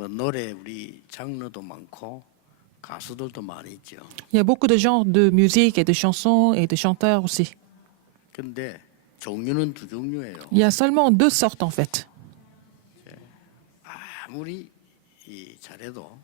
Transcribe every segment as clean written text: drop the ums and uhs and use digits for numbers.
뭐 노래 우리 장르도 많고 가수들도 많이 있죠. Il y a beaucoup de genres de musique et de chansons et de chanteurs aussi. 근데 종류는 두 종류예요. Il y a seulement deux sortes en fait. 아무리 잘해도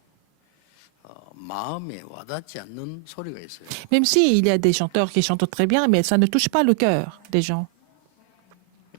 마음에 와닿지 않는 소리가 있어요. Même s'il y a des chanteurs qui chantent très bien, mais ça ne touche pas le cœur des gens.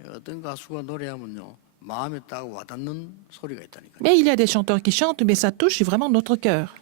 어떤 가수가 노래하면요 마음에 딱 와닿는 소리가 있다니까요. Mais il y a des chanteurs qui chantent, mais ça touche vraiment notre cœur.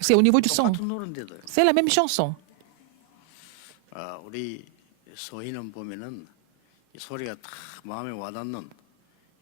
C'est au niveau du son. 똑같은 노래인데도요. C'est la même chanson. 우리 소희는 보면은 이 소리가 딱 마음에 와닿는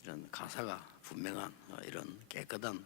이런 가사가 분명한 이런 깨끗한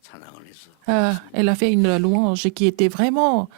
찬양을 했어. Elle a fait une louange qui était vraiment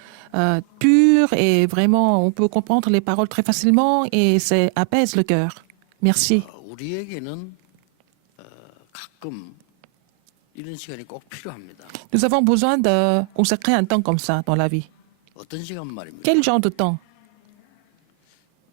pure et vraiment, on peut comprendre les paroles très facilement et ça apaise le cœur. Merci. 우리에게는 가끔 이런 시간이 꼭 필요합니다. Nous avons besoin de consacrer un temps comme ça dans la vie. 어떤 시간 말입니까? Quel genre de temps?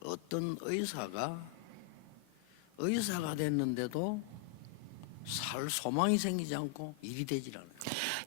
어떤 의사가 됐는데도 살 소망이 생기지 않고 일이 되질 않아요.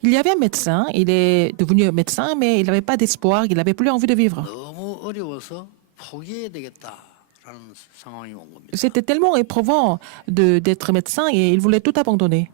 Il y avait un médecin, il est devenu médecin, mais il n'avait pas d'espoir, il n'avait plus envie de vivre. 너무 어려워서 포기해야 되겠다라는 상황이 온 겁니다. C'était tellement éprouvant d'être médecin et il voulait tout abandonner.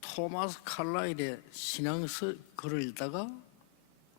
토마스 칼라일의 신앙서 글을 읽다가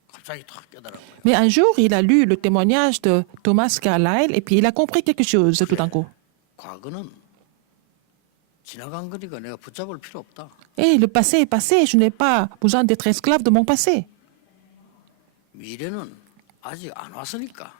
갑자기 탁 깨달은 거예요. Mais un jour, il a lu le témoignage de Thomas Carlyle et puis il a compris quelque chose tout d'un coup. 과거는 지나간 거니까 내가 붙잡을 필요 없다. Et le passé est passé, je n'ai pas besoin d'être esclave de mon passé. 미래는 아직 안 왔으니까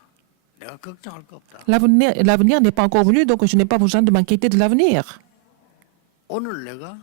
내가 걱정할 거 없다. L'avenir n'est pas encore venu, donc je n'ai pas besoin de m'inquiéter de l'avenir. 오늘 내가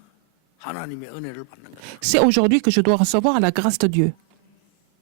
하나님의 은혜를 받는 거예요. C'est aujourd'hui que je dois recevoir la grâce de Dieu.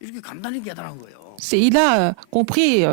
이렇게 간단히 깨달은 거예요. Il a compris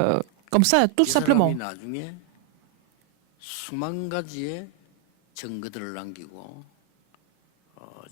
comme ça, tout 이 simplement. 사람이 나중에 수만 가지의 증거들을 남기고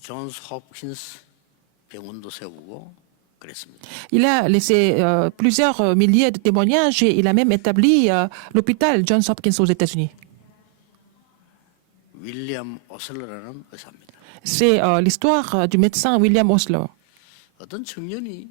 존스 홉킨스 병원도 세우고 그랬습니다. Il a laissé plusieurs milliers de témoignages et il a même établi l'hôpital Johns Hopkins aux États-Unis. 윌리엄 오슬러라는 의사입니다. C'est l'histoire du médecin William Osler. 어떤 청년이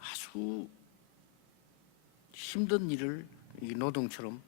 아주 힘든 일을 이 노동처럼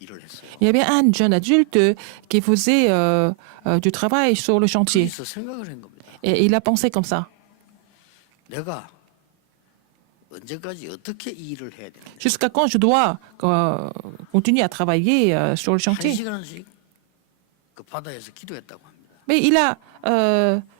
일을 했어요. Il y avait un jeune adulte qui faisait du travail sur le chantier. 그래서 생각을 한 겁니다. Et il a pensé comme ça. 내가 언제까지 어떻게 이 일을 해야 되나? Jusqu'à quand je dois continuer à travailler sur le 한 chantier? 시간씩 그 바다에서 기도했다고 합니다. Mais il a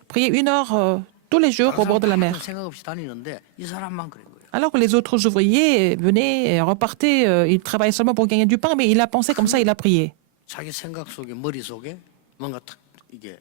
prié 1 heure tous les jours au bord de la mer. 생각 없이 다니는데 이 사람만 그런 거예요. Alors que les autres ouvriers venaient et repartaient, ils travaillaient seulement pour gagner du pain, mais il a pensé comme ça, il a prié. 자기 생각 속에 머릿속에 뭔가 탁 이게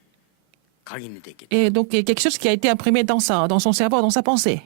각인이 됐겠죠. Et donc, il y a quelque chose qui a été imprimé dans son cerveau, dans sa pensée.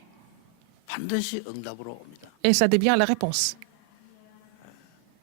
반드시 응답으로 옵니다. Et ça devient la réponse.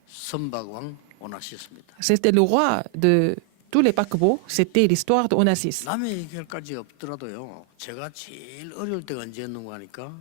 선박왕 오나시스입니다. C'était le roi de tous les paquebots. C'était l'histoire de Onassis. 남의 의견까지 없더라도요. 제가 제일 어려울 때가 언제였는가 하니까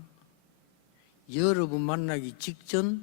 여러분 만나기 직전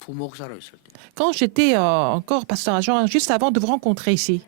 부목사로 있을 때. Quand j'étais encore pasteur adjoint, juste avant de vous rencontrer ici,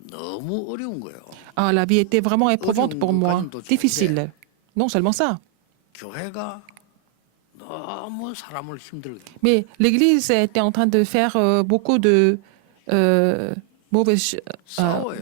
너무 어려운 거예요. la vie était vraiment éprouvante pour moi, difficile. Non seulement ça, 교회가 너무 사람을 힘들게. mais l'Église était en train de faire beaucoup de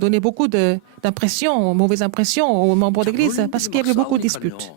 donner beaucoup d'impressions, mauvaises impressions aux membres d'Église parce qu'il y avait beaucoup de disputes.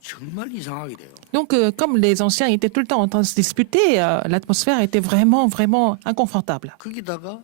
정말 이상하게 돼요. Donc, comme les anciens étaient tout le temps en train de se disputer, l'atmosphère était vraiment, vraiment inconfortable. 거기다가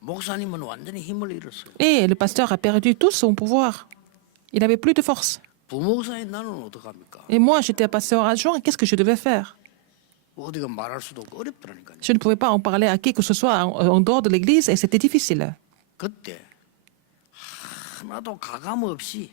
목사님은 완전히 힘을 잃었어요. Et le pasteur a perdu tout son pouvoir. Il n'avait plus de force. 부목사인 나는 어떡합니까? Et moi, j'étais un pasteur adjoint. Qu'est-ce que je devais faire? 어디가 말할 수도 없고 어렵더라니까요. Je ne pouvais pas en parler à qui que ce soit en dehors de l'église et c'était difficile. 그때 하나도 가감 없이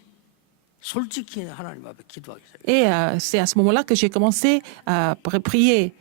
솔직히 하나님 앞에 기도하기 시작해요. Et c'est à ce moment-là que j'ai commencé à prier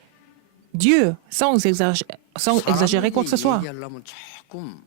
Dieu sans exagérer quoi que ce soit. 얘기하려면 조금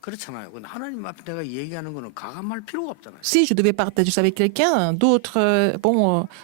그렇잖아요. 근데 하나님 앞에 내가 얘기하는 거는 가감할 필요가 없잖아요. Si je devais partager ça avec quelqu'un, d'autres,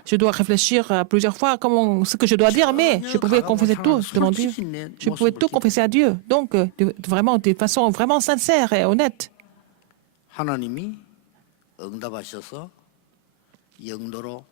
je dois réfléchir à plusieurs fois comment ce que je dois dire, mais je pouvais confesser tout devant Dieu. Je pouvais tout confesser à Dieu. Donc, vraiment, de façon vraiment sincère et honnête. 하나님이 응답하셔서 영도로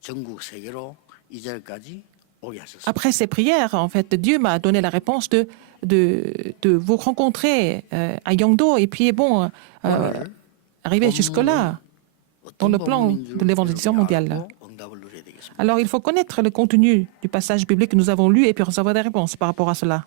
전국 세계로 이 자리까지 오게 하셨어요. Après ces prières, en fait, Dieu m'a donné la réponse de vous rencontrer à Yongdo et puis, arriver jusque-là dans le plan de l'évangélisation mondiale. 응답을 누려야 되겠습니다. Alors, il faut connaître le contenu du passage biblique que nous avons lu et puis recevoir des réponses par rapport à cela.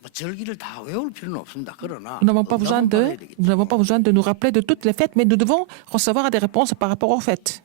뭐 절기를 다 외울 필요는 없습니다. 그러나 Nous n'avons pas besoin 응답은 받아야 되겠죠. nous n'avons pas besoin de nous rappeler de toutes les fêtes, mais nous devons recevoir des réponses par rapport aux fêtes.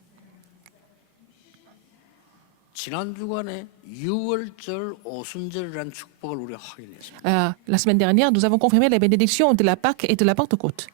지난 주간에 유월절 오순절이라는 축복을 우리가 확인했습니다. La semaine dernière, nous avons confirmé les bénédictions de la Pâque et de la Pentecôte.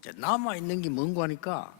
이제 남아 있는 게 뭔가 하니까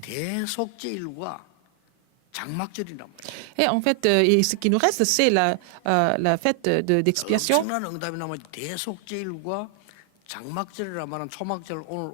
대속제일과 장막절이란 말이에요. Et en fait, et ce qui nous reste, c'est la fête d'expiation. 엄청난 응답이 남아 대속제일과 장막절이란 말은 초막절 오늘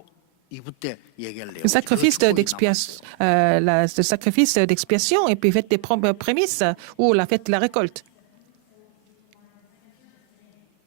2부 때 얘기할래요. Le sacrifice d'expiation, le sacrifice d'expiation et puis fête des prémices ou la fête de la récolte.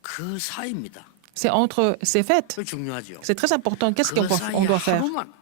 그 사이입니다. C'est entre ces fêtes. 그 중요하죠. C'est très important. Qu'est-ce 그 qu'on 사이에 doit faire? 하루만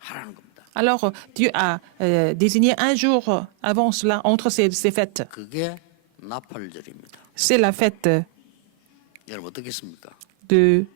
하라는 겁니다. Alors, Dieu a désigné un jour avant cela, entre ces fêtes. 그게 나팔절입니다. C'est la fête 여러분 어떻겠습니까? de,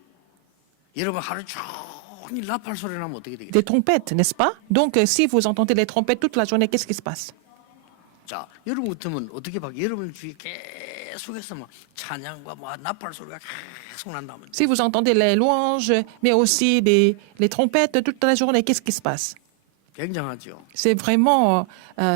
여러분 하루 종일 나팔 소리 나면 어떻게 되겠어요? des trompettes, n'est-ce pas? Donc, si vous entendez les trompettes toute la journée, qu'est-ce qui se passe? 자, 여러분 같으면 어떻게 봐? 여러분 주위에 계속해서 막 찬양과 뭐 나팔 소리가 계속 난다면 Si vous entendez les louanges, mais aussi les trompettes toute la journée, qu'est-ce qui se passe? 굉장하죠. C'est vraiment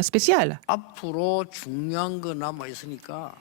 spécial. 앞으로 중요한 거 남아 있으니까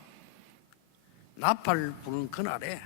나팔 부는 그날에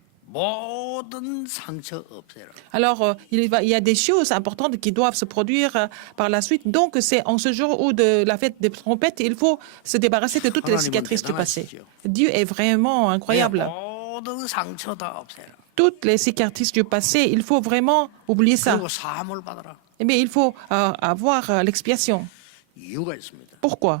모든 상처 없애라. Alors, il y a des choses importantes qui doivent se produire par la suite. Donc, c'est en ce jour où de la fête des trompettes, il faut se débarrasser de toutes les cicatrices du passé. Dieu est vraiment incroyable. 모든 상처 다 없애라. Toutes les cicatrices du passé, il faut vraiment oublier ça. 그리고 사함을 받아라. Mais il faut avoir l'expiation. 이유가 있습니다. Pourquoi?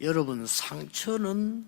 여러분 상처는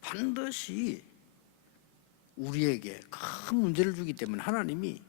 반드시 우리에게 큰 문제를 주기 때문에 하나님이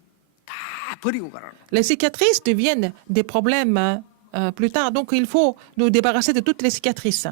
다 버리고 가라는 거예요. Les cicatrices deviennent des problèmes plus tard. Donc, il faut nous débarrasser de toutes les cicatrices.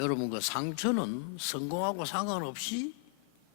여러분 그 상처는 성공하고 상관없이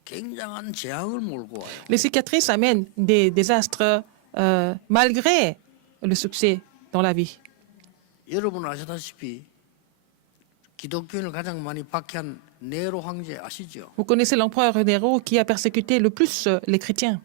굉장한 재앙을 몰고 와요. Les cicatrices amènent des désastres malgré le succès dans la vie. 여러분 아시다시피 기독교인을 가장 많이 박해한 네로 황제 아시죠? Vous connaissez l'empereur Nero qui a persécuté le plus les chrétiens.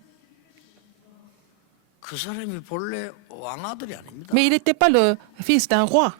그 사람이 본래 왕아들이 아닙니다. Mais il n'était pas le fils d'un roi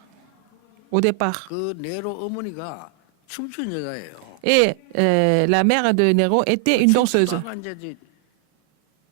au départ. 그 네로 어머니가 춤추는 여자예요. Et la mère de Nero était une danseuse. 춤추다가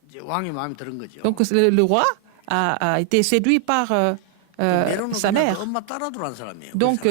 이제 왕이 마음에 들은 거죠. Donc le roi a été séduit par 네로는 sa 그냥 mère. 그 엄마 따라들어간 사람이에요. Donc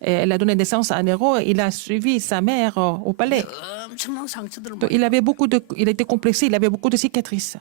elle a donné naissance à Nero. Il a suivi sa mère au palais. 엄청난 상처들을 Donc, 많이. il était complexé, il avait beaucoup de cicatrices.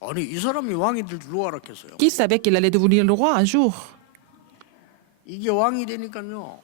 아니 이 사람이 왕이 될 줄 알았겠어요. Qui savait qu'il allait devenir le roi un jour? 이게 왕이 되니까요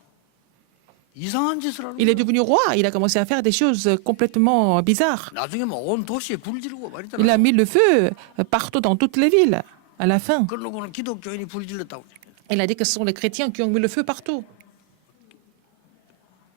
이상한 짓을 하는 Il est 거예요. devenu roi. Il a commencé à faire des choses complètement bizarres. 나중에 뭐 온 도시에 불 지르고 Il a 말이잖아요. mis le feu partout dans toutes les villes, à la fin. 그러고는 기독교인이 불 질렀다고. Il a dit que ce sont les chrétiens qui ont mis le feu partout.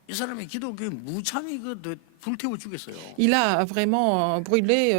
이 사람이 기독교인 무참히 그 불태워 죽였어요. Il a vraiment brûlé,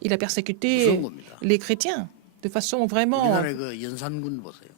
il a persécuté 무서운 겁니다. les chrétiens de façon vraiment 우리나라의 그 연산군 보세요.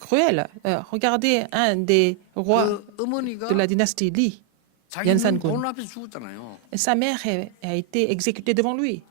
cruelle. Regardez un des rois 그 어머니가 de la dynastie Li. 자기 연산군. 본 앞에서 죽었잖아요. Sa mère a été exécutée devant lui.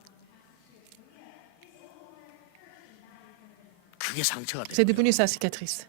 그게 상처가 C'est 돼요. devenu sa cicatrice.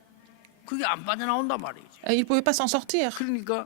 그게 안 빠져나온단 말이지. Il ne pouvait pas s'en sortir. 그러니까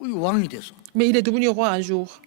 이 왕이 됐어. Mais il est devenu roi un jour.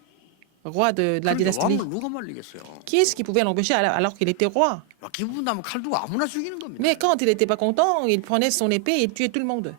Roi de la 그러니까 dynastie Li. 왕을 누가 말리겠어요? Qui est-ce qui pouvait l'empêcher alors qu'il était roi? 기분 나면 칼 두고 아무나 죽이는 겁니다. Mais quand il n'était pas content, il prenait son épée et il tuait tout le monde.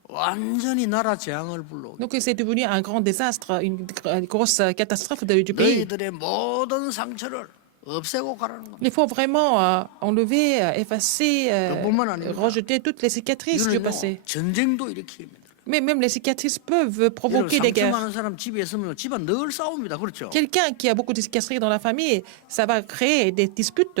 완전히 나라 재앙을 불러오게. Donc c'est devenu un grand désastre, une grosse catastrophe du pays. 너희들의 모든 상처를 없애고 가라는 겁니다. Il faut vraiment enlever, effacer, 그뿐만 아니라 rejeter toutes les cicatrices du 이거는요, passé. 전쟁도 일으키게 만들어요. Mais même les cicatrices peuvent provoquer des 상처 guerres. 많은 사람 집에 있으면 집안 늘 싸웁니다. 그렇죠? Quelqu'un qui a beaucoup de cicatrices dans la famille, ça va créer des disputes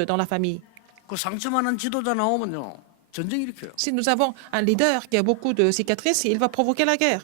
dans la famille. 그 상처 많은 지도자 나오면요, 전쟁 일으켜요. Si nous avons un leader qui a beaucoup de cicatrices, il va provoquer la guerre.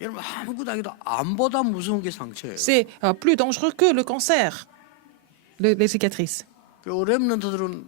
여러분 아무것도 아니도 암보다 무서운 게 상처예요. C'est plus dangereux que le cancer, les cicatrices. 그 렘넌트들은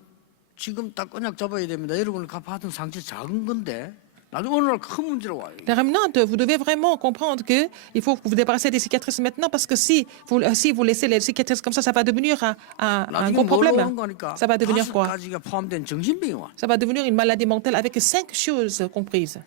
지금 딱 언약 잡아야 됩니다. 여러분을 받은 상처 작은 건데 나중에 어느 날 큰 문제로 와요. Les remnants, vous devez vraiment comprendre qu'il faut vous débarrasser des cicatrices maintenant parce que si vous laissez les cicatrices comme ça va devenir un 나중에 gros 뭘 problème. 오는 거니까 Ça va devenir 다섯 quoi? 가지가 포함된 정신병이 와. Ça va devenir une maladie mentale avec 5 choses comprises.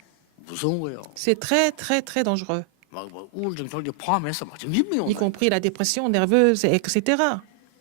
무서운 거예요. C'est très, très, très dangereux, 막 우울증 졸려 포함해서 막 정신병이 y 온다. compris la dépression nerveuse, etc.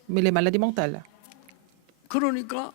Mais les maladies mentales. 그러니까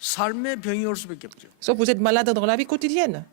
삶의 병이 올 수밖에 없죠. Sauf que vous êtes malade dans la vie quotidienne.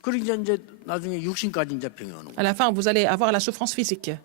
그러니까 이제 나중에 육신까지 이제 병이 오는 거예요. À la fin, vous allez avoir la souffrance physique.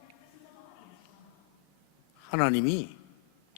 하나님이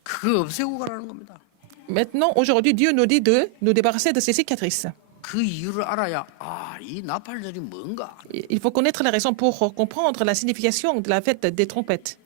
그거 없애고 가라는 겁니다. Maintenant, aujourd'hui, Dieu nous dit de nous débarrasser de ces cicatrices. 그 이유를 알아야 이 나팔절이 뭔가. Il faut connaître les raisons pour comprendre la signification de la fête des trompettes.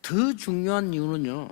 더 중요한 이유는요.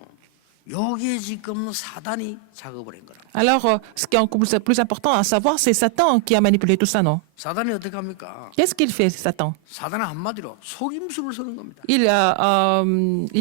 여기에 지금 사단이 작업을 한 거라. Alors, ce qui est encore plus important à savoir, c'est Satan qui a manipulé tout ça, non? 사단이 어떻게 합니까? Qu'est-ce qu'il fait, Satan? 사단은 한마디로 속임수를 쓰는 겁니다. Il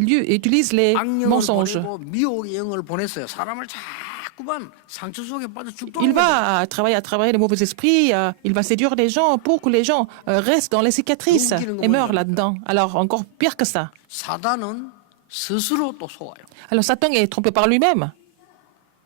utilise les 악령을 mensonges. 보내고 미혹의 영을 보냈어요. 사람을 자꾸만 상처 속에 빠져 죽도록. Il va travailler à travers les mauvais esprits, il va séduire les gens pour que les gens restent dans les cicatrices et meurent là-dedans. Alors, encore pire que ça. 사단은 스스로 또 속아요. Alors, Satan est trompé par lui-même.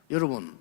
여러분,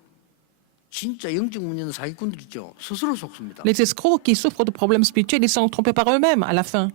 진짜 영적 문제는 사기꾼들 있죠. 스스로 속습니다. Les escrocs qui souffrent de problèmes spirituels, ils sont trompés par eux-mêmes à la fin.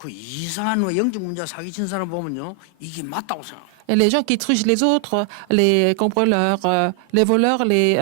그 이상한 영적 문제 사기친 사람 보면요, 이게 맞다고 생각. Et les gens qui truchent les autres, les cambrioleurs, les voleurs, les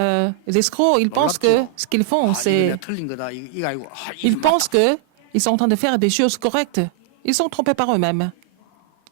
escrocs, ils pensent que ce qu'ils font, 이거 c'est... 내가 틀린 거다. 이거 아니고. 이게 Ils pensent qu'ils sont en train de faire des choses correctes. Ils sont trompés par eux-mêmes.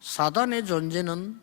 사단의 존재는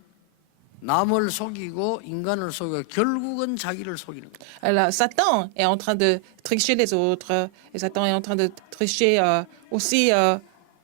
남을 속이고 인간을 속이고 결국은 자기를 속이는 거예요. Alors, Satan est en train de tricher les autres. Et Satan est en train de tricher aussi...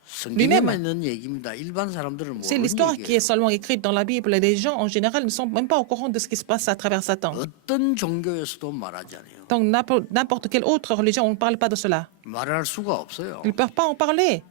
성경에만 있는 얘기입니다. 일반 사람들은 C'est 모르는 l'histoire qui 얘기예요. est seulement écrite dans la Bible. Les gens, en général, ne sont même pas au courant de ce qui se passe à travers Satan. 어떤 종교에서도 말하지 않아요. Donc, n'importe quelle autre religion, on ne parle pas de cela. 말할 수가 없어요. Ils ne peuvent pas en parler.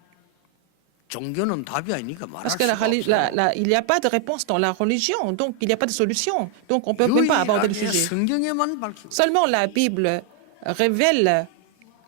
종교는 답이 아니니까 말할 Parce que 수가 없어요. il n'y a pas de réponse dans la religion. Donc, il n'y a pas de solution. Donc, on ne peut même pas aborder le 유일하게 sujet. 성경에만 밝히고 Seulement la Bible révèle,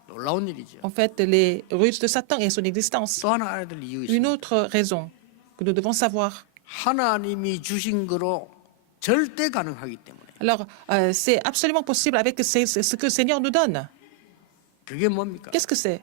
놀라운 일이죠. en fait, les ruses de Satan et son existence. 또 하나 알아야 될 이유 Une 있습니다. autre raison que nous devons savoir. 하나님이 주신 거로 절대 가능하기 때문에. Alors, c'est absolument possible avec ce que le Seigneur nous donne. 그게 뭡니까? Qu'est-ce que c'est?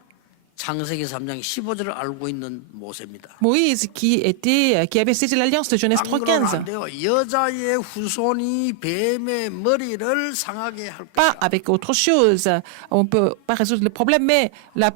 창세기 3장 15절을 알고 있는 모세입니다. Moïse qui avait saisi l'alliance de Genèse 안 그러면 안 3.15. 돼요. 여자의 후손이 뱀의 머리를 상하게 할 Pas 것이다. avec autre chose. On ne peut pas résoudre le problème, mais la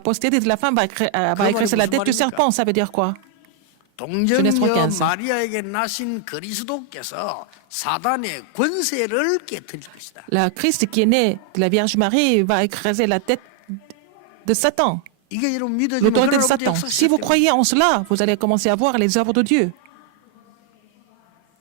postérité de la femme va écraser la tête du serpent. Ça veut dire quoi? Genèse 동정녀 3.15. 마리아에게 나신 그리스도께서 사단의 권세를 깨뜨릴 것이다. Le Christ qui est né de la Vierge Marie va écraser la tête de Satan, 이게 여러분 믿어지면 l'autorité de 하나님 Satan. 역사 Si vous 시작됩니다. croyez en cela, vous allez commencer à voir les œuvres de Dieu.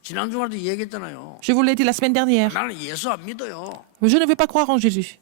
지난 주말도 얘기했잖아요. Je vous l'ai dit la semaine dernière. 나는 예수 안 믿어요. Je ne veux pas croire en Jésus.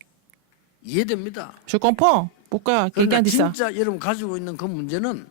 이해됩니다. Je comprends pourquoi quelqu'un 그러나 dit ça. 진짜 여러분 가지고 있는 그 문제는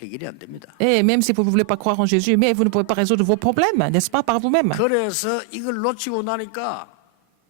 해결이 안 됩니다. Et même si vous ne voulez pas croire en Jésus, mais vous ne pouvez pas résoudre vos problèmes, n'est-ce pas, par vous-même. 그래서 이걸 놓치고 나니까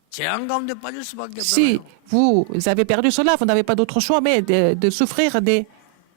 재앙 가운데 빠질 수밖에 Si 없잖아요. vous avez perdu cela, vous n'avez pas d'autre choix mais de souffrir des...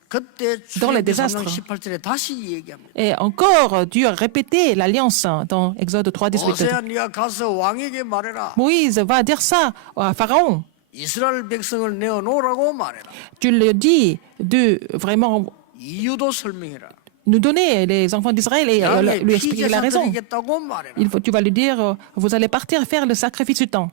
그때 dans les 출애굽기 3장 désastres. 18절에 다시 얘기합니다. Et encore, Dieu a répété l'alliance dans Exode 3, 18. 모세야 네가 가서 왕에게 말해라. Moïse va dire ça à Pharaon. 이스라엘 백성을 내어놓으라고 말해라. Tu le dis de vraiment 이유도 설명해라. nous donner les enfants d'Israël et 나를 lui expliquer la 피제사 raison. 드리겠다고 말해라. Tu vas lui dire, vous allez partir faire le sacrifice du temps.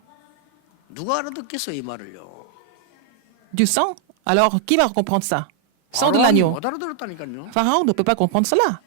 누가 알아듣겠어 이 말을요? Du sang? Alors, qui va comprendre ça? Sang de 바로왕이 l'agneau. 못 알아들었다니까요. Pharaon ne peut pas comprendre cela.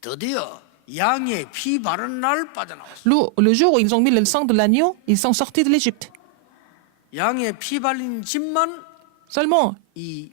드디어 양의 피 바른 날 빠져나왔어. Le jour où ils ont mis le sang de l'agneau, ils sont sortis de l'Égypte. 양의 피 발린 집만 Seulement, 이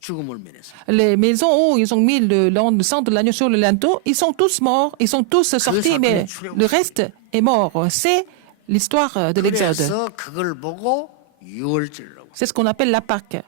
죽음을 면했어. les maisons où ils ont mis le sang de l'agneau sur le linteau, ils sont tous morts, ils sont tous sortis, mais le reste est mort. C'est l'histoire de l'Exode. 그래서 그걸 보고 유월절이라고. C'est ce qu'on appelle la Pâque.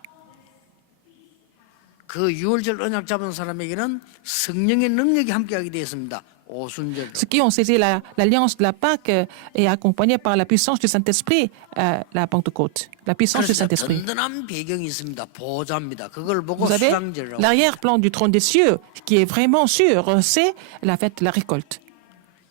그 유월절 언약 잡은 사람에게는 성령의 능력이 함께하게 되었습니다. 오순절. Ceux qui ont saisi l'alliance de la Pâque est accompagné par la puissance du Saint-Esprit, la Pentecôte, la puissance du 그래서 Saint-Esprit. 든든한 배경이 있습니다. 보좌입니다. 그걸 보고 Vous avez 수상절이라고. l'arrière-plan du trône des cieux, qui est vraiment sûr, c'est la fête de la récolte.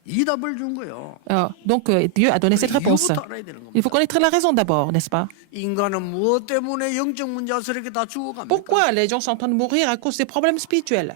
이 답을 준 거예요. Donc Dieu a donné cette réponse. 이유부터 알아야 되는 겁니다. Il faut connaître la raison d'abord, n'est-ce pas? 인간은 무엇 때문에 영적 문제에서 이렇게 다 죽어갑니까? Pourquoi les gens sont en train de mourir à cause des problèmes spirituels?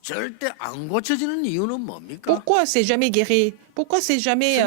절대 안 고쳐지는 이유는 뭡니까? Pourquoi c'est jamais guéri? Pourquoi c'est jamais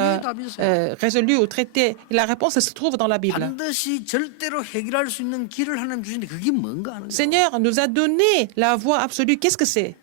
résolu ou traité? Et la réponse se trouve dans la Bible. 반드시 절대로 해결할 수 있는 길을 하나님 주시는데 그게 뭔가 하는 거예요. Seigneur nous a donné la voie absolue. Qu'est-ce que c'est?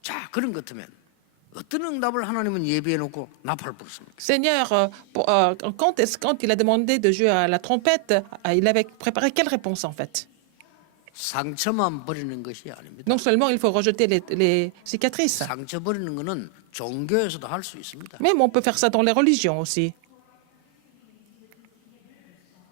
자, 그런 것 같으면 어떤 응답을 하나님은 예비해 놓고 나팔을 불습니까? Seigneur, quand il a demandé de jouer à la trompette, il avait préparé quelle réponse en fait? 상처만 버리는 것이 아닙니다. Non seulement il faut rejeter les cicatrices, 상처 버리는 거는 종교에서도 할 수 있습니다. même on peut faire ça dans les religions aussi.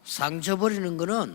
상처 버리는 거는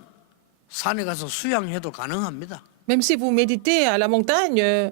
산에 가서 수양해도 가능합니다. Même si vous méditez à la montagne,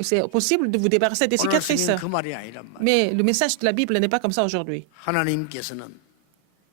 c'est possible de vous débarrasser des 오늘 cicatrices. 성경 그 말이 아니란 말이에요. Mais le message de la Bible n'est pas comme ça aujourd'hui. 하나님께서는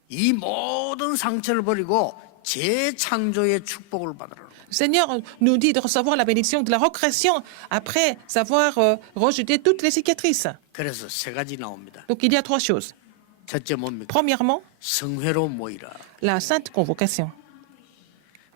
이 모든 상처를 버리고 재창조의 축복을 받으라. Le Seigneur nous dit de recevoir la bénédiction de la recréation après avoir rejeté toutes les cicatrices. 그래서 세 가지 나옵니다. Donc il y a trois choses. 첫째 뭡니까? Premièrement, 성회로 모이라. la sainte convocation.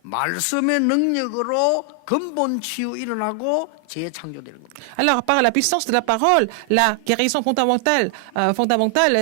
말씀의 능력으로 근본 치유 일어나고 재창조되는 겁니다. Alors, par la puissance de la parole, la guérison fondamentale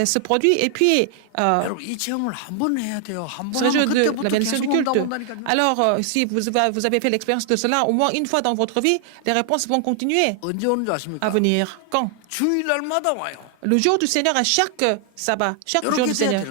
se produit et puis 여러분 이 체험을 한 번 해야 돼요. 한 번 ce 하면 jeu de la 그때부터 bénédiction 계속 du culte. 온다니까요. Alors, si vous avez fait l'expérience de cela au moins une fois dans votre vie, les réponses vont continuer 언제 오는 줄 à 아십니까? venir. Quand? 주일날마다 와요. Le jour du Seigneur, à chaque sabbat, chaque jour du Seigneur.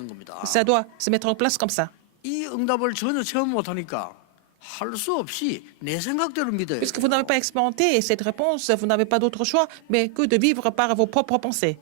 Ça doit se mettre en place comme ça. 이 응답을 전혀 체험 못하니까 할 수 없이 내 생각대로 믿어요. Puisque vous n'avez pas expérimenté cette réponse, vous n'avez pas d'autre choix mais que de vivre par vos propres pensées.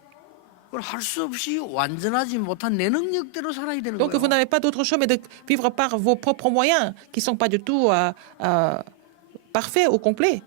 할 수 없이 완전하지 못한 내 능력대로 살아야 되는 Donc vous 거예요. n'avez pas d'autre choix mais de vivre par vos propres moyens qui ne sont pas du tout parfaits ou complets.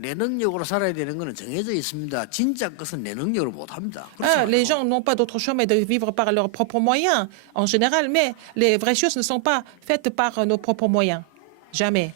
내 능력으로 살아야 되는 거는 정해져 있습니다. 진짜 것은 내 능력으로 못 합니다. Les gens n'ont pas d'autre choix mais de vivre par leurs propres moyens en général, mais les vraies choses ne sont pas faites par nos propres moyens. Jamais.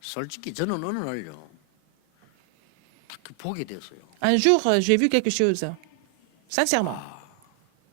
솔직히 저는 어느 날요 딱 보게 됐어요. Un jour, j'ai vu quelque chose. Sincèrement.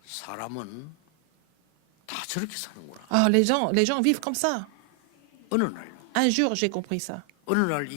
사람은 다 저렇게 사는구나. Ah, les gens vivent comme ça. 어느 날요. Un jour, j'ai compris ça. 어느 날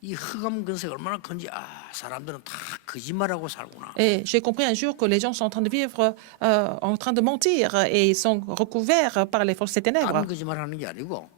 이 흑암 근세가 얼마나 큰지 사람들은 다 거짓말하고 살구나. Et j'ai compris un jour que les gens sont en train de vivre, en train de mentir et ils sont recouverts par les forces des ténèbres. 다른 거짓말하는 게 아니고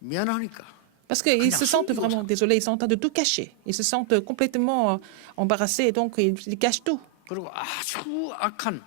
미안하니까. Parce qu'ils se sentent vraiment désolés, ils sont en train de tout cacher. Ils se sentent complètement embarrassés, donc ils cachent tout. 그리고 아주 악한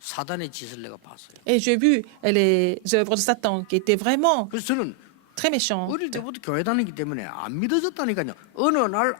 사단의 짓을 내가 봤어요. Et j'ai vu les œuvres de Satan qui étaient vraiment 그래서 저는 très méchantes. 어릴 때부터 교회 다니기 때문에 안 믿어졌다니까요. 어느 날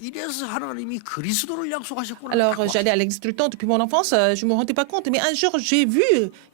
이래서 하나님이 그리스도를 약속하셨구나. Alors, j'allais à l'église tout le temps depuis mon enfance, je ne me rendais pas compte. Mais un jour, j'ai vu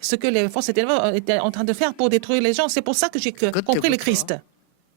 ce que les forces ténèbres étaient en train de faire pour détruire les gens. C'est pour ça que j'ai compris le Christ.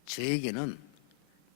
저에게는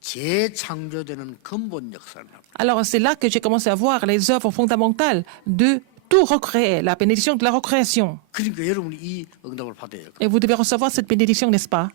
재창조되는 근본 역사를 하고. Alors, c'est là que j'ai commencé à voir les œuvres fondamentales de tout recréer, la bénédiction de la recréation. 그러니까 여러분이 이 응답을 받아야 돼요. Et vous devez recevoir cette bénédiction, n'est-ce pas?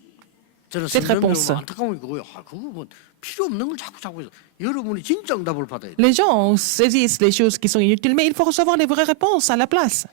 저는 cette réponse. 성경적으로 안타까운 게 그거예요. 그거 뭐 필요 없는 걸 자꾸 해서 여러분이 진짜 응답을 받아야 돼요. Les gens saisissent les choses qui sont inutiles, mais il faut recevoir les vraies réponses à la place.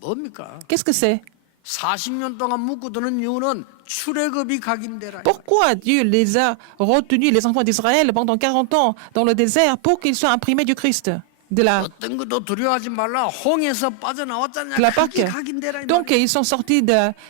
뭡니까? Qu'est-ce que c'est? 40년 동안 묶어두는 이유는 출애굽이 각인되라. Pourquoi Dieu les a retenus, les enfants d'Israël, pendant 40 ans dans le désert pour qu'ils soient imprimés du Christ, de la 어떤 것도 두려워하지 말라. 홍해에서 빠져나왔잖냐. de la 그게 Pâque. 각인되라. 이 Donc, 말이야. ils sont sortis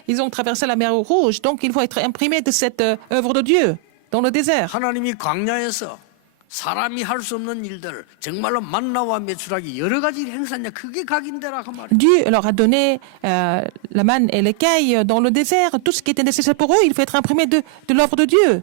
ils ont traversé la mer Rouge. Donc, il faut être imprimé de cette œuvre de Dieu dans le désert. 하나님이 광야에서 사람이 할 수 없는 일들, 정말로 만나와 메추라기 여러 가지 행사냐. 그게 각인되라 그 말이야. Dieu leur a donné la manne et l'écaille dans le désert. Tout ce qui était nécessaire pour eux, il faut être imprimé de l'œuvre de Dieu,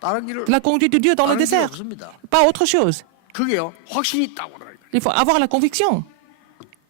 다른 길을 de la conduite de Dieu dans le 다른 길 désert. 없습니다. Pas autre chose. 그게요. 확신이 있다고 그러니까. Il faut avoir la conviction.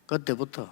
그때부터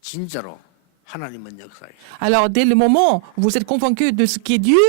진짜로 하나님은 역사해. Alors, dès le moment où vous êtes convaincu de ce qui est Dieu,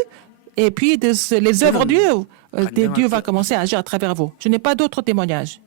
et puis les œuvres de Dieu, Dieu va commencer à agir à travers vous. Je n'ai pas d'autre témoignage.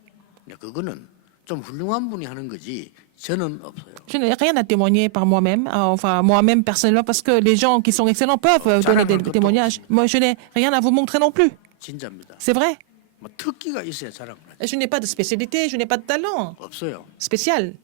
그거는 좀 훌륭한 분이 하는 거지 저는 없어요. Je n'ai rien à témoigner par moi-même, enfin moi-même personnellement, parce que les gens qui sont excellents peuvent donner des témoignages. Moi, je n'ai rien à vous montrer non plus. 진짜입니다. C'est vrai. 뭐 특기가 있어야 자랑을 하지. Je n'ai pas de spécialité, je n'ai pas de talent 없어요. spécial.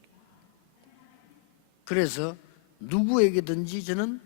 그래서 누구에게든지 저는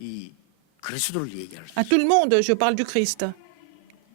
이 그리스도를 얘기할 수 À 있어요. tout le monde, je parle du Christ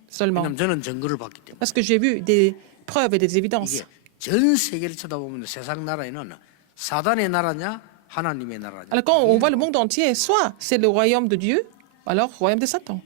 seulement. 왜냐하면 저는 증거를 봤기 때문에. Parce que j'ai vu des preuves et des évidences. 이게 전 세계를 쳐다보면 세상 나라에는 사단의 나라냐 하나님의 나라냐. Alors quand on voit le monde entier, soit c'est le royaume de Dieu, alors le royaume de Satan.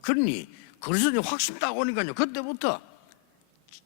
그러니 그리스도의 확신 딱 오니까요. 그때부터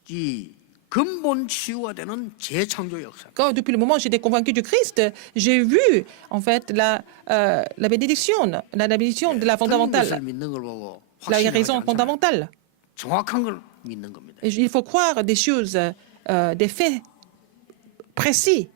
이 근본 치유가 되는 재창조 역사. Quand, depuis le moment où j'étais convaincu du Christ, j'ai vu en fait la bénédiction de la 틀린 것을 fondamentale, 믿는 걸 보고 la 확신하지 raison 않잖아요. fondamentale. 정확한 걸 믿는 겁니다. Et il faut croire des choses, des faits précis.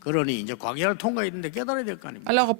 그러니 이제 광야를 통과했는데 깨달아야 될 거 아닙니까? Alors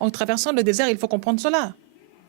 en traversant le désert, il faut comprendre cela.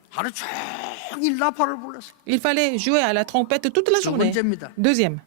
하루 종일 나팔을 불렀어요. Il fallait jouer à la trompette toute la 두 journée. 번째입니다. Deuxième,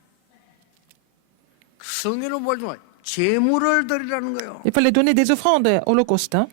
성에는 뭘좀 제물을 드리라는 거예요. il fallait donner des offrandes holocauste. Hein.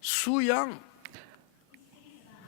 수양,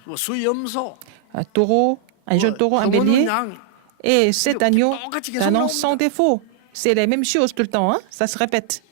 뭐 수염소, Un taureau, un jeune taureau, un 거머는 bélier 양. et 7 agneaux d'un an sans défaut. C'est les mêmes choses tout le temps, hein? Ça se répète.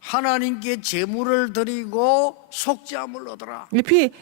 하나님께 제물을 드리고 속죄함을 얻어라. Et puis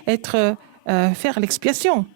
faire l'expiation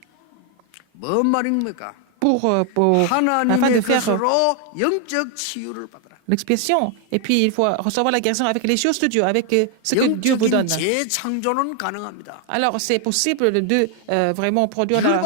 뭔 말입니까? afin de 하나님의 faire 것으로 영적 치유를 받아라. l'expiation. Et puis il faut recevoir la guérison avec les choses de Dieu, avec ce que Dieu vous 영적인 donne. 재창조는 가능합니다. Alors c'est possible de vraiment produire la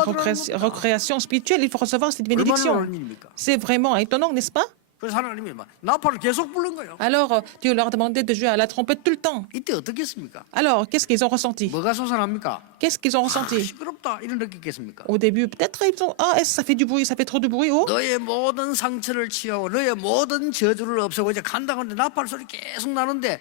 recréation spirituelle. Il faut recevoir cette 얼마나 bénédiction. 어려운 일입니까? C'est vraiment étonnant, n'est-ce pas? 그래서 하나님이 막 나팔을 계속 부른 거예요. Alors Dieu leur demandait de jouer à la trompette tout le temps. 이때 어떻겠습니까? Alors qu'est-ce qu'ils ont ressenti? 뭐가 솟아납니까? Qu'est-ce qu'ils ont ressenti? 시끄럽다 이런 느끼겠습니까? Au début, peut-être ils ont ça fait du bruit, ça fait trop de bruit. Oh. 너의 모든 상처를 치유하고 너의 모든 저주를 없애고 이제 간다고 하는데 나팔 소리 계속 나는데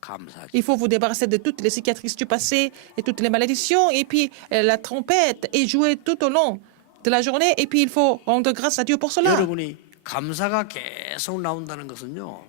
감사하지. Il faut vous débarrasser de toutes les cicatrices du passé et toutes les malédictions. Et puis la trompette est jouée tout au long de la journée. Et puis il faut rendre grâce à Dieu pour cela. 여러분이 감사가 계속 나온다는 것은요.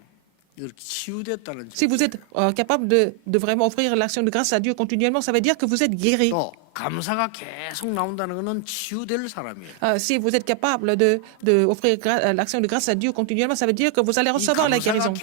이렇게 치유됐다는 Si vous êtes capable de vraiment offrir l'action de grâce à Dieu continuellement, ça veut dire que vous êtes guéri. 또 감사가 계속 나온다는 것은 치유될 사람이에요. Si vous êtes capable de offrir l'action de grâce à Dieu continuellement, ça veut dire que vous allez 이 recevoir la 감사가 guérison.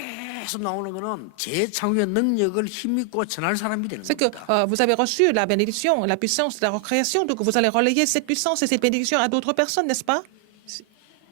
계속 나오는 것은 재창조의 능력을 힘입고 전할 사람이 되는 C'est que 겁니다. vous avez reçu la bénédiction, la puissance de la recréation, donc vous allez relayer cette puissance et cette bénédiction à d'autres personnes, n'est-ce pas?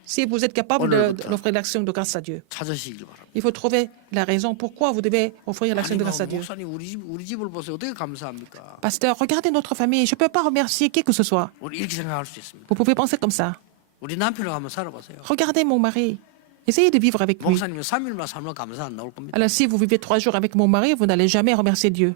Si vous êtes capable d'offrir l'action de grâce à Dieu. 찾으시길 바랍니다. Il faut trouver la raison pourquoi vous devez offrir l'action de grâce à Dieu. 목사님 우리 집을 보세요. 어떻게 감사합니까? Pasteur, regardez notre famille. Je ne peux pas remercier qui que ce soit. 우리 이렇게 생각할 수 있습니다. Vous pouvez penser comme ça. 우리 남편하고 한번 살아보세요. Regardez mon mari. Essayez de vivre avec lui. 목사님은 3일만 살면 감사 안 나올 겁니다. Alors si vous vivez 3 jours avec mon mari, vous n'allez jamais remercier Dieu.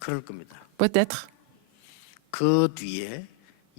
그럴 겁니다. Peut-être. 그 뒤에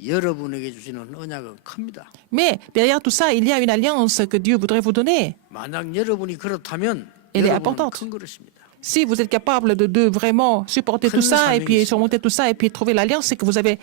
여러분에게 주시는 언약은 큽니다. Mais derrière tout ça, il y a une alliance que Dieu voudrait vous donner. 만약 여러분이 그렇다면 Elle est 여러분은 importante. 큰 그릇입니다. Si vous êtes capable de vraiment supporter tout ça et puis surmonter tout ça et puis trouver l'alliance, c'est que vous avez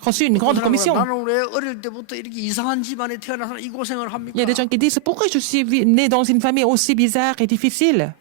reçu une grande commission. 나는 왜 어릴 때부터 이렇게 이상한 집안에 태어나서 이 고생을 합니까? Il y a des gens qui disent pourquoi je suis né dans une famille aussi bizarre et difficile.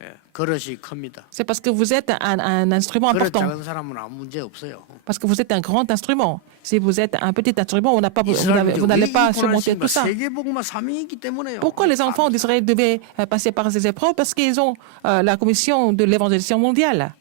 예, 그릇이 큽니다. C'est parce que vous êtes un instrument 그릇 important. 작은 사람은 아무 문제 없어요. Parce que vous êtes un grand instrument. Si vous êtes un petit instrument, on n'a pas, vous n'allez pas surmonter tout ça. 세계복음화 사명이기 때문에요. Pourquoi les enfants d'Israël devaient passer par ces épreuves? Parce qu'ils ont la commission de l'évangélisation mondiale.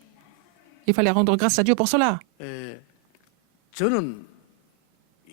Il fallait rendre grâce à Dieu pour cela. 예, 저는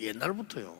옛날부터요.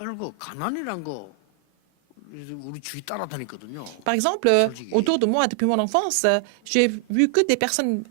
늘 그 가난이란 거 우리 주위 따라다녔거든요. Par exemple, autour de moi, depuis mon enfance, j'ai vu que des personnes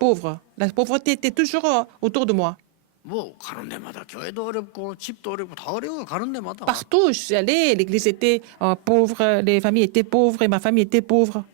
pauvres. La pauvreté était toujours autour de moi. 뭐 가는 데마다 교회도 어렵고 집도 어렵고 다 어려워요. 가는 데마다. Partout où je suis allée, l'église était pauvre, les familles étaient pauvres et ma famille était pauvre.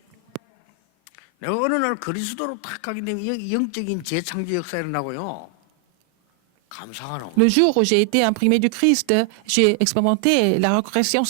내가 어느 날 그리스도로 탁 가게 되면 영적인 재창조 역사 일어나고요. 감사하는 Le jour où j'ai été imprimé du Christ, j'ai expérimenté la recréation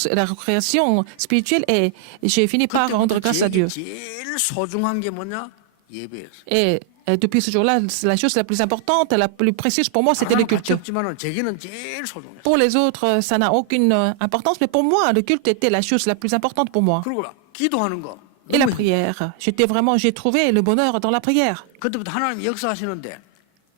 spirituelle et j'ai fini par rendre grâce à Dieu. 제일 소중한 게 뭐냐? 예배였어요. Et depuis ce jour-là, la chose la plus importante, la plus précieuse pour moi, c'était le culte. 없지만은 제게는 제일 소중했어요. Pour les autres, ça n'a aucune importance, mais pour moi, le culte était la chose la plus importante pour moi. 그리고 기도하는 거. Et la prière. J'ai trouvé le bonheur dans la prière. 그때부터 하나님 역사하시는데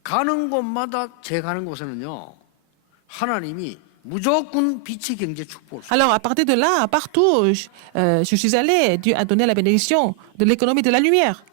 가는 곳마다 제 가는 곳에는요. 하나님이 무조건 빛의 경제 축복을. Alors, à partir de là, partout où je suis allé, Dieu a donné la bénédiction de l'économie de la lumière.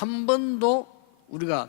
한 번도 우리가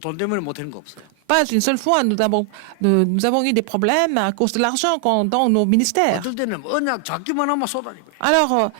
돈 때문에 못하는 거 없어요. Pas une seule fois, nous avons eu des problèmes à cause de l'argent dans nos ministères. 어떨 때는 언약 잡기만 하면 쏟아지고요. Alors,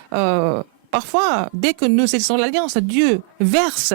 parfois, dès que nous saisissons l'alliance, Dieu verse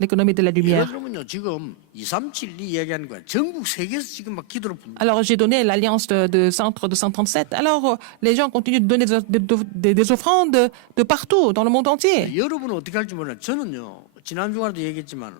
l'économie de la 예를 lumière. 들면요, 지금 2372 얘기하는 거야. 전국 세계에서 지금 막 기도를 부른다. Alors, j'ai donné l'alliance de centre de 137. Alors, les gens continuent de donner des offrandes de partout, dans le monde entier. 여러분은 어떻게 할지 몰라요. 저는요, 지난 주간에도 얘기했지만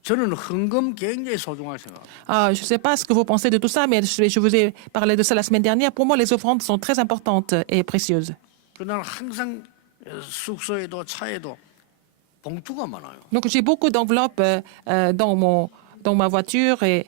저는 헌금 굉장히 소중하게 생각합니다. Je ne sais pas ce que vous pensez de tout ça, mais je vous ai parlé de ça la semaine dernière. Pour moi, les offrandes sont très importantes et précieuses. 그날 항상 숙소에도 차에도 봉투가 많아요. Donc, j'ai beaucoup d'enveloppes dans ma voiture et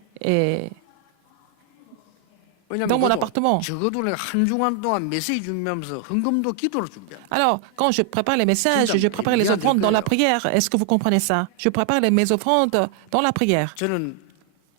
dans mon appartement. 적어도 내가 한 주간 동안 메시지 준비하면서 헌금도 기도로 준비합니다. Alors, quand je prépare les messages, je prépare les offrandes dans la prière. Est-ce que vous comprenez ça? Je prépare mes offrandes dans la prière. 저는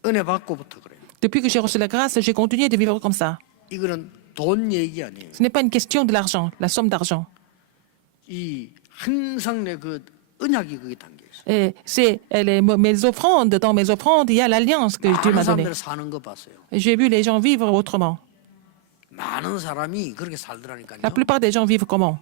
은혜 받고부터 그래요. Depuis que j'ai reçu la grâce, j'ai continué de vivre comme ça. 이거는 돈 얘기 아니에요. Ce n'est pas une question de l'argent, la somme d'argent. 이 항상 내 그 언약이 거기 담겨 있어요. Et c'est mes offrandes. Dans mes offrandes, il y a l'alliance que Dieu m'a 많은 donnée. 사람들 사는 거 봤어요. Et j'ai vu les gens vivre autrement. 많은 사람이 그렇게 살더라니까요. La plupart des gens vivent comment?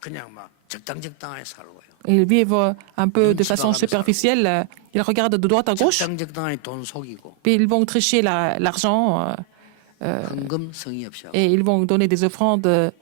그냥 막 적당하게 살고요. Ils vivent un peu de façon superficielle. Ils regardent de droite à gauche, 적당하게 돈 속이고 puis ils vont tricher l'argent 헌금 성의 없이 하고. et ils vont donner des offrandes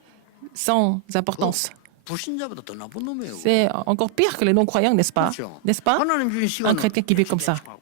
sans importance. 불신자보다 더 나쁜 놈이에요. C'est encore pire que les non-croyants, n'est-ce pas? 그렇죠. N'est-ce pas? 하나님 주신 Un 시간은 chrétien qui vit comme ça. 집중하고.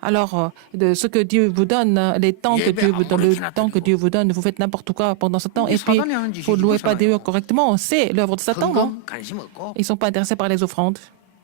Alors, de ce que Dieu vous donne, les temps que Dieu vous donne, le temps que Dieu vous donne, vous faites n'importe quoi pendant ce temps, et puis vous ne louez pas Dieu correctement. C'est l'œuvre de Satan, non? 헌금 관심 없고 Ils ne sont pas intéressés par les offrandes.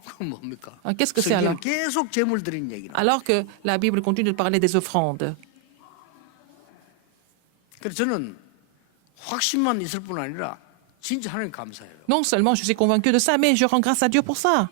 그건 뭡니까? Qu'est-ce que c'est alors? 성경은 계속 재물 드리는 얘기는. Alors que la Bible continue de parler des offrandes. 그래서 저는 확신만 있을 뿐 아니라 진짜 하나님 감사해요. Non seulement je suis convaincu de ça, mais je rends grâce à Dieu pour ça.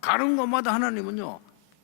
가는 곳마다 하나님은요.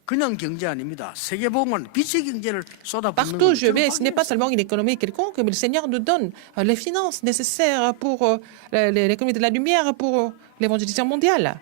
그냥 경제 아닙니다. 세계복음은 빛의 경제를 쏟아붓는 Partout où je vais, ce n'est pas 거예요. seulement une économie quelconque, mais le Seigneur nous donne les finances nécessaires pour l'économie de la lumière, pour l'évangélisation mondiale.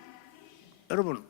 여러분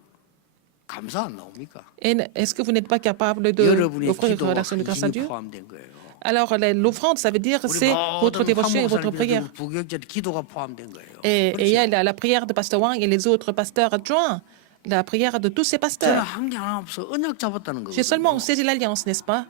감사 안 나옵니까? Et est-ce que vous n'êtes pas capable 여러분의 d'offrir une 기도와 relation de grâce à 헌신이 Dieu? 포함된 거예요. Alors, l'offrande, ça veut dire c'est votre dévotion et votre prière. 부교육자 기도가 포함된 거예요. Et il y a la prière de Pasteur Wang et les autres pasteurs adjoints, la prière de tous ces 저는 pasteurs. 한 게 하나 없어. 언약 잡았다는 J'ai 거예요. seulement saisi l'alliance, n'est-ce pas?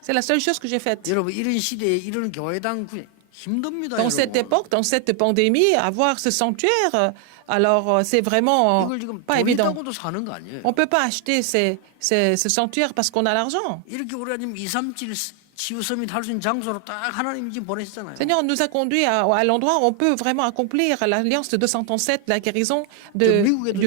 C'est la seule chose que j'ai faite. 여러분 이런 시대에 이런 교회당 힘듭니다. Dans cette 여러분. époque, dans cette pandémie, avoir ce sanctuaire, alors c'est vraiment 이걸 지금 pas 돈 évident. 있다고도 사는 거 아니에요. On ne peut pas acheter ce sanctuaire parce qu'on a l'argent. 이렇게 우리가 지금 237 치유 서밋 할 수 있는 장소로 딱 하나님이 지금 보내셨잖아요. Seigneur nous a conduits à l'endroit où on peut vraiment accomplir l'alliance de 237, la guérison 미국에도 du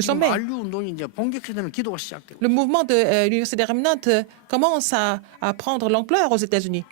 지금 sommet. 안류 운동이 이제 본격화되는 기도가 시작되고. Le mouvement de l'Université des Remnantes commence à prendre l'ampleur aux États-Unis.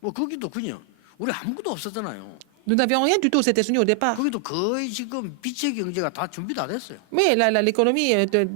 뭐 거기도 그냥 우리 아무것도 없었잖아요. Nous n'avions rien du tout aux États-Unis au départ. 거기도 거의 지금 빛의 경제가 다 준비 다 됐어요. Mais l'économie de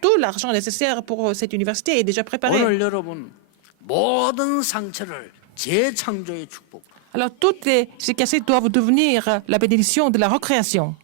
tout l'argent nécessaire pour cette université est déjà préparée. 오늘 여러분 모든 상처를 재창조의 축복. Alors toutes les cicatrices doivent devenir la bénédiction de la recréation.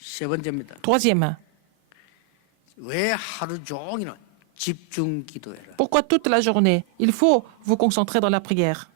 세 번째입니다. Troisième, 왜 하루 종일 집중 기도해라. pourquoi toute la journée il faut vous concentrer dans la prière?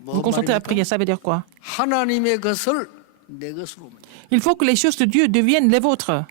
뭐 Vous concentrer à la 말입니까? prière, ça veut dire quoi? 하나님의 것을 내 것으로 만들어. Il faut que les choses de Dieu deviennent les vôtres.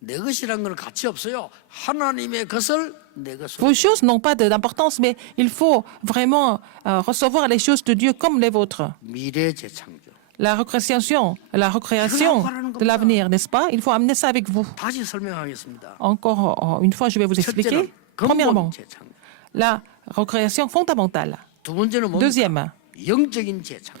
내 것이란 건 가치 없어요. 하나님의 것을 내 것으로. Vos choses n'ont pas d'importance, mais il faut vraiment recevoir les choses de Dieu comme les vôtres. 미래 재창조. La recréation de l'avenir, n'est-ce pas? Il faut amener ça avec vous. 다시 설명하겠습니다. Encore une fois, je vais vous expliquer. 첫째는 Premièrement, 근본 재창조. la recréation fondamentale. 두 번째는 뭡니까? Deuxième, 영적인 재창조.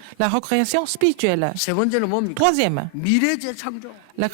la recréation spirituelle. 세 번째는 뭡니까? Troisième, 미래 재창조. la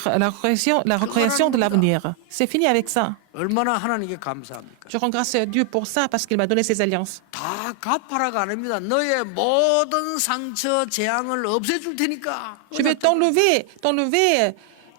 recréation de l'avenir. C'est fini avec ça. 얼마나 하나님께 감사합니까? Je rends grâce à Dieu pour ça parce qu'il m'a donné ses alliances. 다 갚아라가 아닙니다. 너의 모든 상처 재앙을 없애줄 테니까. Je vais t'enlever,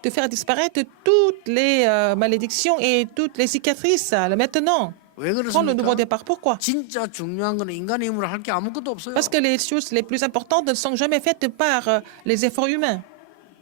te faire disparaître toutes les malédictions et toutes les cicatrices maintenant. 왜 Prends le nouveau 그렇습니까? départ. Pourquoi? 진짜 중요한 거는 인간의 힘으로 할 게 아무것도 없어요. Parce que les choses les plus importantes ne sont jamais faites par les efforts humains.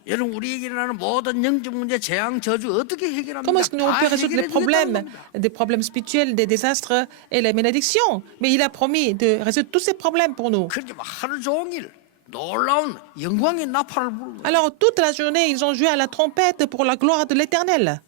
여러분 우리에게 일어나는 모든 영적 문제, 재앙, 저주 어떻게 해결합니까? Comment est-ce que nous on 다 peut résoudre les 해결해 problèmes, 주겠다는 겁니다. des problèmes spirituels, des désastres et les malédictions? Mais il a promis de résoudre tous ces problèmes pour nous. 그렇게 막 하루 종일 놀라운 영광의 나팔을 부르고 Alors toute la journée, ils ont joué à la trompette pour la gloire de l'Éternel.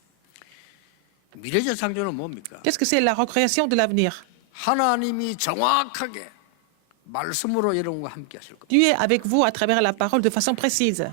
미래적 창조는 뭡니까? Qu'est-ce que c'est la recréation de l'avenir? 하나님이 정확하게 말씀으로 여러분과 함께 하실 겁니다. Dieu est avec vous à travers la parole de façon précise.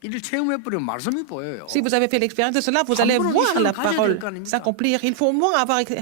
이를 체험해버리면 말씀이 보여요. Si vous avez fait l'expérience de cela, vous allez voir la parole s'accomplir. Il faut au moins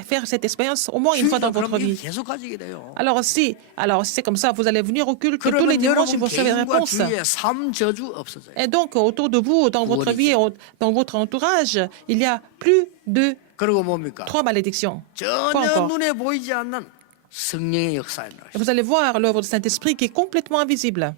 faire cette expérience au moins une fois dans votre 그럼 이게 vie. 계속 가지게 돼요. Alors si c'est comme ça, vous allez venir au culte tous les 그러면 dimanches et 여러분 vous recevez des 개인과 réponses. 주위에 삶 저주 없어져요. Et donc autour de vous, dans votre vie, dans votre entourage, il y a plus de 그리고 뭡니까? 3 malédictions. Quoi 전혀 encore? 눈에 보이지 않는 성령의 역사에 나서 Et vous allez voir l'œuvre du Saint-Esprit qui est complètement invisible.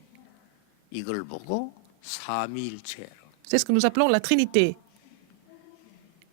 이걸 보고 삼위일체로. C'est ce que nous appelons la Trinité.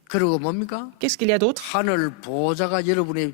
그리고 뭡니까? Qu'est-ce qu'il y a d'autre? 하늘 보좌가 여러분의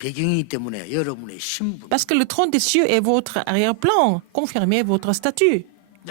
배경이기 때문에 여러분의 신분. Parce que le trône des cieux est votre arrière-plan. Confirmez votre statut.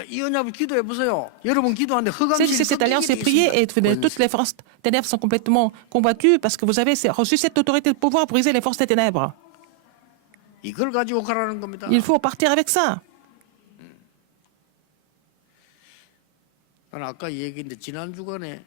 이 언약을 기도해 보세요. 여러분 기도하는데 흑암실이 Cette alliance est priée et toutes les forces ténèbres sont complètement combattues parce que vous avez reçu cette autorité de pouvoir briser les forces des ténèbres. 이걸 가지고 가라는 겁니다. Il faut partir avec ça. 나는 아까 얘기했는데 지난 주간에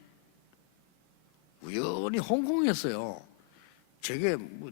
우연히 홍콩이었어요. 제게 뭐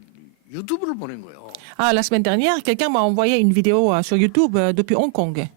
유튜브를 보낸 거예요. Ah, la semaine dernière, quelqu'un m'a envoyé une vidéo sur YouTube depuis Hong Kong.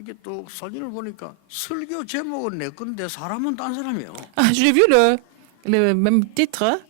이게 또 사진을 보니까 설교 제목은 내 건데 사람은 딴 사람이에요. Ah, j'ai vu le même titre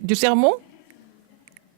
du sermon,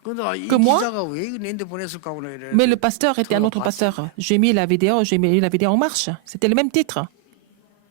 근데 이 Que moi? 기자가 왜 이거 내한테 보냈을까 보네 이래. mais le pasteur était un autre pasteur. J'ai mis la vidéo en marche. C'était le même titre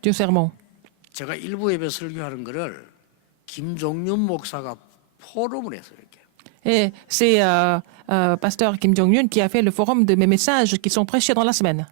du sermon. 제가 일부 예배 설교하는 거를 김종윤 목사가 포럼을 했어요. 이렇게. Et c'est pasteur Kim Jong-un qui a fait le forum de mes messages qui sont prêchés dans la semaine.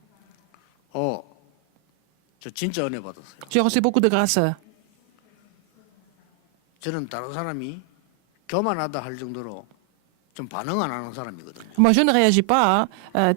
저 진짜 은혜 받았어요. J'ai reçu beaucoup de grâce. 저는 다른 사람이 교만하다 할 정도로 좀 반응 안 하는 사람이거든요. Moi, je ne réagis pas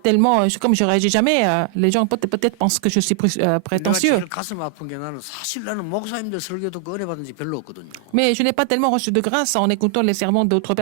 tellement, comme je réagis jamais. Les gens peut-être pensent que je suis 내가 prétentieux. 제일 가슴 아픈 게 나는 사실 나는 목사님들 설교 듣고 은혜 받은 지 별로 없거든요. Mais je n'ai pas tellement reçu de grâce en écoutant les sermons d'autres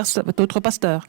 pasteurs.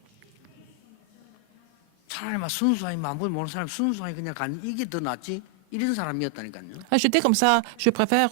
차라리 막 순수하게 마음을 모르는 사람 순수하게 그냥 간 이게 더 낫지 이런 사람이었다니까요. J'étais comme ça. Je préfère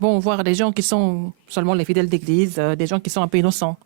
voir les gens qui sont seulement les fidèles d'église, des gens qui sont un peu innocents.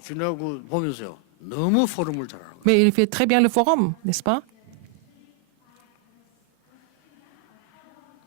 준하고 보면서요. 너무 포럼을 잘하는 거예요. Mais il fait très bien le forum, n'est-ce pas?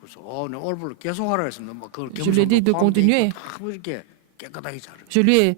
그래서 내가 오늘 계속 하라 했습니다. 뭐 그걸 Je lui ai dit de continuer. 이렇게 깨끗하게 잘해요. Je lui ai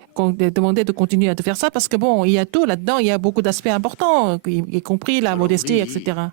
demandé de continuer à faire ça parce que bon, il y a tout là-dedans, il y a beaucoup d'aspects importants, y compris la modestie, etc.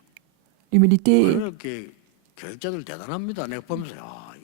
L'humilité. 이렇게 교육자들 대단합니다. 내가 보면서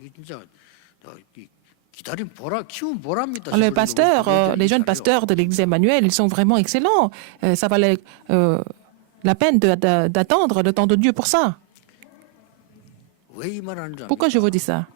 이거 진짜 기다림 보라 키운 보랍니다. Le pasteur, les jeunes pasteurs de l'église Emmanuel, ils sont vraiment excellents. Ça valait la peine d'attendre le temps de Dieu pour ça. 왜 이 말하는 줄 Pourquoi je vous dis ça?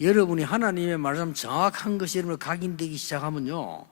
여러분이 하나님의 말씀 정확한 것이 여러분 각인되기 시작하면요.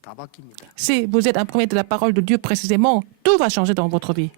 다 바뀝니다. Si vous êtes imprégné de la parole de Dieu précisément, tout va changer dans votre vie.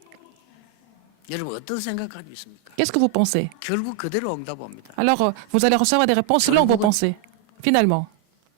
여러분 어떤 생각 가지고 있습니까? Qu'est-ce que vous pensez? 결국 그대로 응답합니다. Alors, vous allez recevoir des réponses selon vos pensées. Finalement,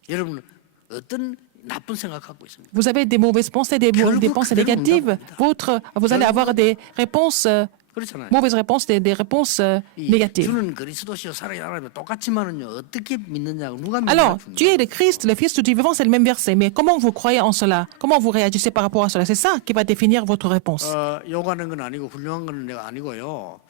여러분 어떤 나쁜 생각 갖고 있습니까? vous avez des mauvaises pensées, des pensées négatives. Vous allez avoir des réponses, 그렇잖아요. mauvaises réponses, des réponses 이 négatives. 주는 그리스도시요 살아있는 하나님 똑같지만은요 어떻게 믿느냐고 누가 Alors, 믿느냐 tu es le Christ, le Fils du Dieu vivant, c'est le même verset. Mais comment vous croyez en cela? Comment vous réagissez par rapport à cela? C'est ça qui va définir votre réponse. 요구하는 건 아니고 훌륭한 건 내가 아니고요.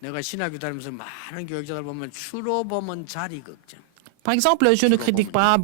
내가 신학교 다니면서 많은 교육자들 보면 주로 보면 자리 걱정. Par exemple, je ne critique pas,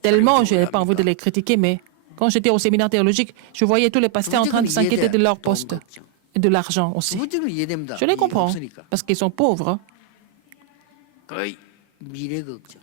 tellement, je n'ai pas envie de les critiquer, mais quand j'étais au séminaire théologique, je voyais tous les pasteurs en train de s'inquiéter de leur poste et de l'argent aussi. 부분적으로 이해됩니다. Je les comprends, 없으니까. parce qu'ils sont pauvres. 거의 미래 걱정.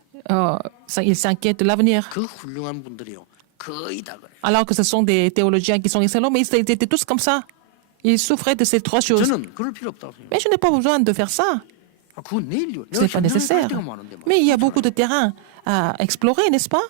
Ils s'inquiètent de l'avenir. 그 훌륭한 분들이요. 거의 다 그래요. Alors que ce sont des théologiens qui sont excellents, mais ils étaient tous comme ça. Ils souffraient de ces trois choses. 저는 그럴 필요 없다고 생각해요. Mais je n'ai pas besoin de faire ça. 그건 내 일이요. Ce n'est pas nécessaire. Mais il y a beaucoup de terrain à explorer, n'est-ce pas?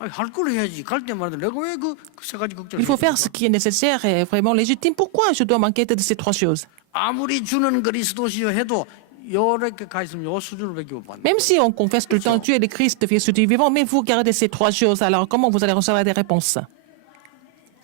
할 걸 해야지. 갈 때마다 내가 왜 그 세 가지 걱정을 Il faut faire ce qui est nécessaire et vraiment légitime. Pourquoi je dois m'inquiéter de ces trois choses? 아무리 주는 그리스도시요 해도 요렇게 가 있으면 요 수준으로밖에 못 받는. Même si on confesse tout le temps, tu es le Christ, le Fils du Dieu vivant, mais vous gardez ces trois choses, alors comment vous allez recevoir des réponses?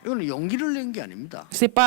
이거는 용기를 낸 게 아닙니다.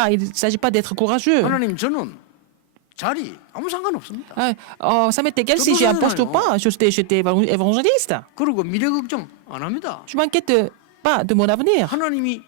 Il ne s'agit pas d'être courageux. 하나님 저는 자리 아무 상관없습니다. Ça m'est égal si j'ai un poste ou pas. J'étais évangéliste. 그리고 미래 걱정 안 합니다. Je ne m'inquiète pas de mon avenir. 하나님이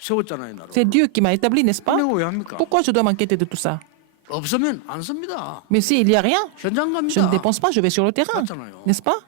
세웠잖아요, 나를. C'est Dieu qui m'a établi, n'est-ce pas? 내가 왜 합니까? Pourquoi je dois m'inquiéter de tout ça? 없으면 안 씁니다. Mais s'il n'y a rien, 현장 je ne 갑니다. dépense pas, je vais sur le terrain. 맞잖아요. N'est-ce pas?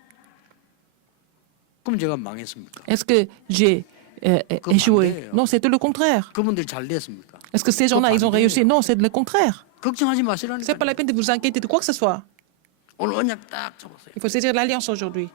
그럼 제가 망했습니까? Est-ce que j'ai échoué? Non, c'est tout le contraire. 그분들 잘 됐습니까? Est-ce que ces gens-là, ils ont réussi? Non, c'est le contraire. 걱정하지 C'est 마시라니까. pas la peine de vous inquiéter de quoi que ce soit. 오늘 언약 딱 잡았어요. Il faut saisir l'alliance aujourd'hui.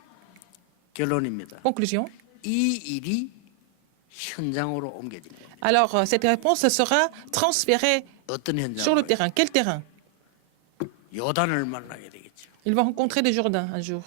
결론입니다. Conclusion. 이 일이 현장으로 옮겨집니다. Alors, cette réponse sera transférée 어떤 sur le 현장으로? terrain. Quel terrain? 요단을 만나게 되겠죠. Ils vont rencontrer les Jourdains un jour,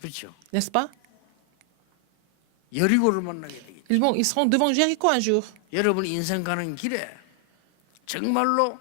그렇죠. n'est-ce pas? 여리고를 만나게 되겠죠. Ils seront devant Jéricho un jour. 여러분 인생 가는 길에 정말로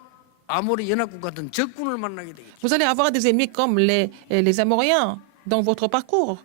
아모리 연합국 같은 적군을 만나게 되겠죠. Vous allez avoir des ennemis comme les Amoriens dans votre parcours.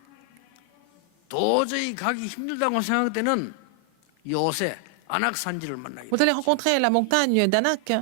도저히 가기 힘들다고 생각할 때는 요새 아낙 산지를 만나게 Vous 돼요. allez rencontrer la montagne d'Anak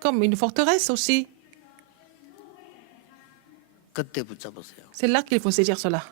comme une forteresse aussi. 그때 붙잡으세요. C'est là qu'il faut saisir cela.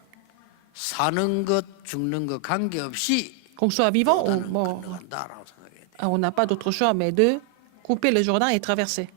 사는 것 죽는 것 관계없이 Qu'on soit vivant ou 요단을 mort, 건너간다라고 생각해야 돼요. on n'a pas d'autre choix mais de couper le Jourdain et traverser.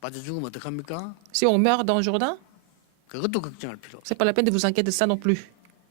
빠져 죽으면 어떡합니까? Si on meurt dans le Jourdain, 그것도 걱정할 필요 없어요. c'est pas la peine de vous inquiéter de ça non plus.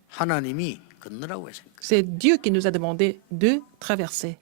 하나님이 건너라고 했으니까. C'est Dieu qui nous a demandé de traverser.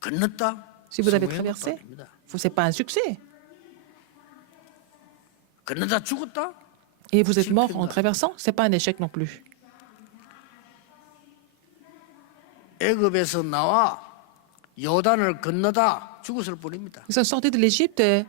건넜다? Si vous avez 성공한 것도 traversé, 아닙니다. c'est pas un succès. 건너다 죽었다? Et vous êtes mort en traversant, c'est pas un échec non plus. 애굽에서 나와 요단을 건너다 죽었을 뿐입니다. Ils sont sortis de l'Égypte et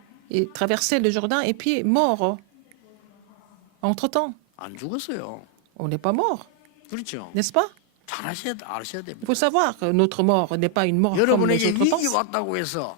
traversé le Jourdain et puis morts. Entre-temps, 안 죽었어요. on n'est pas mort, 그렇죠. n'est-ce pas? 잘 아셔야 Il 됩니다. faut savoir que notre mort n'est pas une mort comme les 여러분에게 autres 위기 pensent. 왔다고 해서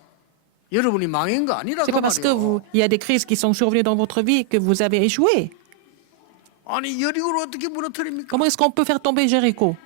여러분이 망한 거 아니라 C'est 그 pas parce que 말이에요. il y a des crises qui sont survenues dans votre vie que vous avez échoué. 아니 여리고를 어떻게 무너뜨립니까? Comment est-ce qu'on peut faire tomber Jéricho,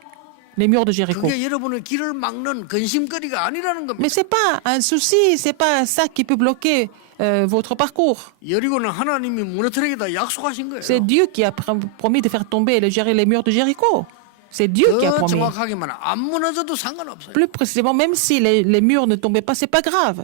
les murs de Jéricho? 그게 여러분의 길을 막는 근심거리가 아니라는 겁니다. Mais c'est pas un souci, c'est pas ça qui peut bloquer votre parcours. 여리고는 하나님이 무너뜨리겠다 약속하신 거예요. C'est Dieu qui a promis de faire tomber les murs de Jéricho. C'est Dieu qui a 더 promis. 정확하게만 안 무너져도 상관없어요. Plus précisément, même si les murs ne tombaient pas, c'est pas grave.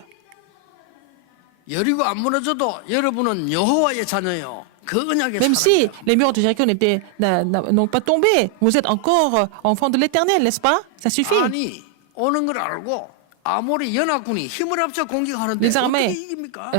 여리고 안 무너져도 여러분은 여호와의 자녀예요. 그 언약의 Même si 사람이에요. les murs de Jéricho n'ont pas tombé, vous êtes encore enfant de l'Éternel, n'est-ce pas? Ça suffit. 아니 오는 걸 알고 아모리 연합군이 힘을 합쳐 공격하는데 Les 어떻게 armées 이깁니까?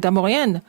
d'Amoriennes,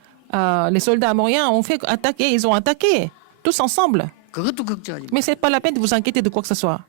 les soldats amoriens ont fait attaquer, ils ont attaqué. tous ensemble. 그것도 걱정하지 마. Mais ce n'est pas la peine de vous inquiéter de quoi que ce soit.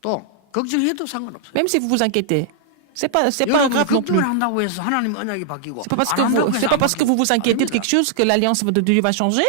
또 걱정해도 상관없어요. Même si vous vous inquiétez. C'est pas 여러분이 grave non plus. 걱정을 한다고 해서 하나님 언약이 바뀌고 C'est pas parce 안 que 한다고 vous, 해서 c'est pas 안 parce que vous vous inquiétez de 바뀌는 quelque chose que l'alliance de Dieu va changer.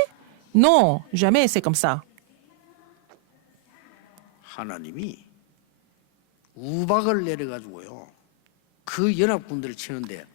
Non, jamais c'est comme ça. 하나님이 우박을 내려가지고요. 그 연합군들을 치는데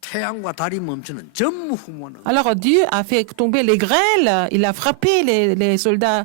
태양과 달이 멈추는 전무후무는 Alors Dieu a fait tomber les grêles, il a frappé les soldats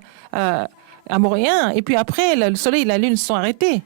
amoréens, et puis après, le soleil et la lune sont arrêtés.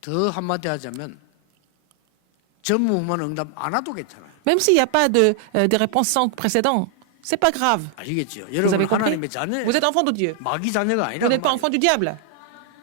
더 한마디 하자면 전무후무는 응답 안 와도 괜찮아요. Même s'il n'y a pas de réponse sans précédent, c'est pas grave. 아시겠죠? Vous 여러분 avez compris? 하나님의 자녀, Vous êtes enfant de Dieu. 마귀 자녀가 아니라 Vous n'êtes pas enfant du diable.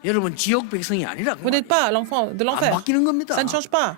여러분 지옥 백성이 아니라 Vous n'êtes pas l'enfant de 안 l'enfer. 바뀌는 겁니다. Ça ne change pas.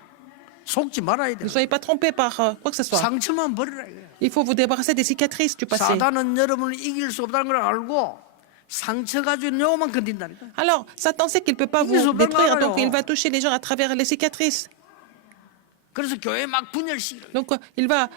속지 말아야 돼요. Ne soyez pas trompés par quoi que ce soit. 상처만 버리라 이거예요. Il faut vous débarrasser des cicatrices du passé. 사단은 여러분을 이길 수 없다는 걸 알고 상처 가지고 요만 건든다니까. Alors, Satan sait qu'il ne peut pas vous détruire, donc il va toucher les gens à travers les cicatrices. 그래서 교회 막 분열시키고 Donc, il va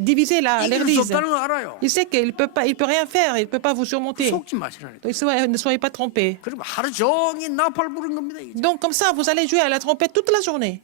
diviser 이길 수 l'église. 없다는 걸 알아요. Il sait qu'il ne peut rien faire, il ne peut pas vous surmonter. 속지 마시라니까. Donc, ne soyez pas trompés. 그리고 하루 종일 나팔 부른 겁니다. 이게. Donc, comme ça, vous allez jouer à la trompette toute la journée.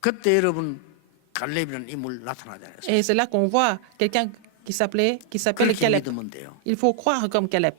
그때 여러분 갈렙이라는 인물 나타나잖아요. Et c'est là qu'on voit quelqu'un qui s'appelle 그렇게 Caleb. 믿으면 돼요. Il faut croire comme Caleb.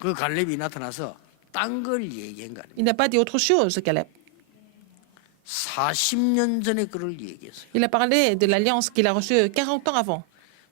그 갈렙이 나타나서 딴 걸 얘기한 거 아닙니까? Il n'a pas dit autre chose, Caleb. 40년 전에 그를 얘기했어요. Il a parlé de l'alliance qu'il a reçue 40 ans avant.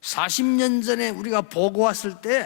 40년 전에 우리가 보고 왔을 때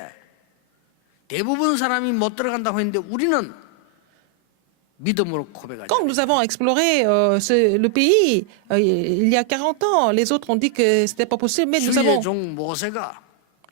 대부분 사람이 못 들어간다고 했는데 우리는 믿음으로 고백하자. Quand nous avons exploré le pays, il y a 40 ans, les autres ont dit que ce n'était pas possible, mais nous 주의 avons... 종 모세가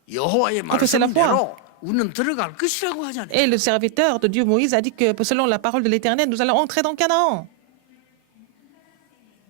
여호와의 confessé la foi. 말씀대로 우리는 들어갈 것이라고 하잖아요. Et le serviteur de Dieu Moïse a dit que selon la parole de l'Éternel, nous allons entrer dans Canaan.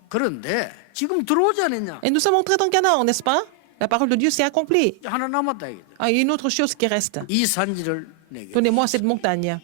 그런데 지금 들어오지 않았냐? Et nous sommes entrés dans Canaan, n'est-ce pas? La parole de Dieu s'est accomplie. 하나 남았다 이게. Ah, il y a une autre chose qui reste. 이 산지를 내게. Donnez-moi cette montagne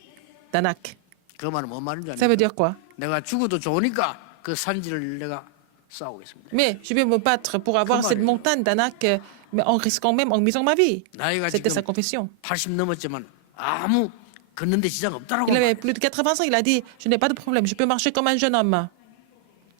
d'Anak. 그 말은 뭔 말인지 Ça veut 아니까? dire quoi? 내가 죽어도 좋으니까 그 산지를 내가 싸우겠습니다. Mais je vais me battre pour avoir cette montagne d'Anak, mais en risquant même, en misant ma vie. 나이가 C'était 지금 sa confession. 80 넘었지만 아무 걷는데 지장 없다라고 Il avait 말해요. plus de 80 ans, il a dit, je n'ai pas de problème, je peux marcher comme un jeune homme.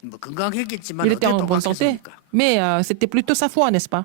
뭐 건강했겠지만 Il était en 어떻게 bonne santé, 똑같겠습니까? mais c'était plutôt sa foi, n'est-ce pas?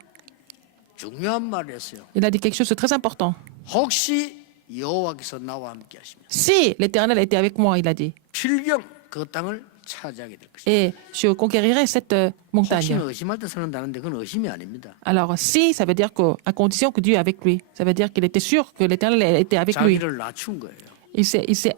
중요한 말을 했어요. Il a dit quelque chose de très important. 혹시 여호와께서 나와 함께 하시면 Si l'Éternel était avec moi, il a dit, 필경 그 땅을 차지하게 될 것이다. et je conquérirai cette 혹시는 montagne. 의심할 때 쓰는다는데 그건 의심이 아닙니다. Alors, si, ça veut dire qu'à condition que Dieu est avec lui, ça veut dire qu'il était sûr que l'Éternel était avec lui. 자기를 낮춘 거예요. Il s'est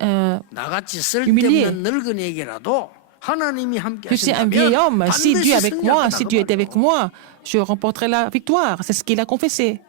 나같이 humilié. 쓸데없는 늙은이에게라도 하나님이 함께 Je suis un vieil homme, 하신다면 si Dieu est avec moi, 승리하겠다 si 그 Dieu est avec 말이에요. moi, je remporterai la victoire. C'est ce qu'il a confessé.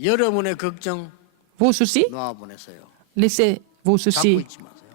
여러분의 걱정 Vos soucis, 놓아보내세요. laissez vos 잡고 soucis 있지 마세요.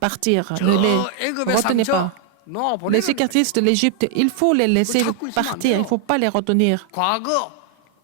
partir. Ne les 저 애굽의 retenez 상처 pas. Les 놓아보내는 cicatrices de l'Égypte, il faut les laisser partir, il ne faut pas les retenir. 과거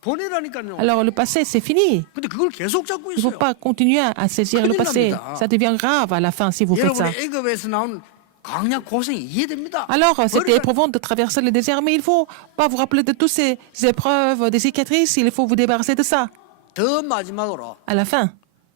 보내라니까요. Alors le passé, c'est fini. 근데 그걸 계속 잡고 Il ne faut 있어요. pas continuer à saisir le 큰일 passé. 납니다. Ça devient grave à la fin si vous faites ça. 여러분의 애굽에서 나온 광야 고생이 이해됩니다. Alors, c'était 버리라- éprouvant de traverser le désert, mais il ne faut pas vous rappeler de toutes ces épreuves, des cicatrices, il faut vous débarrasser de ça. 더 마지막으로 À la fin,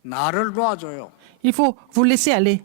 나를 놔줘요. il faut vous laisser aller.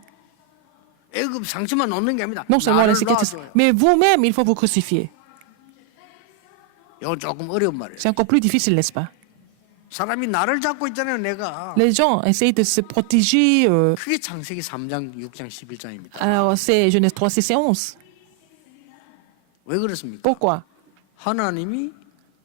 애굽 상처만 놓는 게 아닙니다. Non seulement 나를 les cicatrices, 놔줘요. mais vous-même, il faut vous crucifier. 이건 조금 어려운 말이에요. C'est encore plus difficile, n'est-ce pas? 사람이 나를 잡고 있잖아요, 내가. Les gens essayent de se protéger. 그게 창세기 3장, 6장, 11장입니다. Alors, c'est Genèse 3, 6 et 11. 왜 그렇습니까? Pourquoi? 하나님이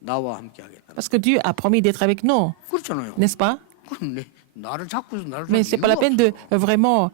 나와 함께 하겠다. Parce que Dieu a promis d'être avec nous, 그렇잖아요. n'est-ce pas? 그럼 나를 잡고서 나를 Mais ce n'est pas la peine de vraiment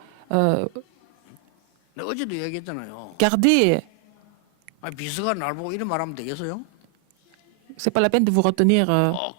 내가 어제도 얘기했잖아요. garder. 비서가 날 보고 이런 말하면 되겠어요? Ce n'est pas la peine de vous retenir.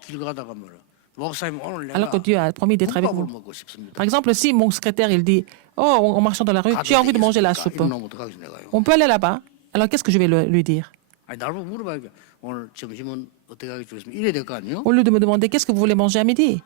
길 가다가 뭐라. 목사님 오늘 Alors que 내가 Dieu a promis d'être avec 국밥을 vous. 먹고 싶습니다. Par exemple, si mon secrétaire il dit oh, en marchant dans la rue, j'ai envie de manger la soupe. 이런 놈 어떡하겠어 내가요? On peut aller là-bas. Alors qu'est-ce que je vais lui dire? 아니 날 보고 물어봐야겠. 오늘 점심은 어떻게 하게 주겠습니까? 이래야 될 거 아니에요? Au lieu de me demander qu'est-ce que vous voulez manger à midi.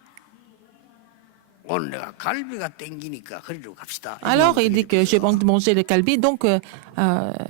오늘 내가 갈비가 땡기니까 그리로 갑시다. Alors il dit que j'ai envie de manger le calbi, donc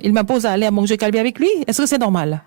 il m'impose à aller à manger calbi avec lui. Est-ce que c'est normal?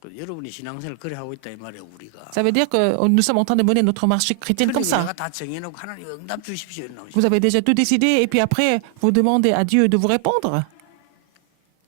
그 여러분이 신앙생활 그래 하고 있다 이 말이에요 우리가. Ça veut dire que nous sommes en train de mener notre marche chrétienne comme 그러니까 ça. 내가 다 정해놓고 하나님 응답 주십시오. 이러는 Vous avez déjà tout décidé et puis après, vous demandez à Dieu de vous répondre.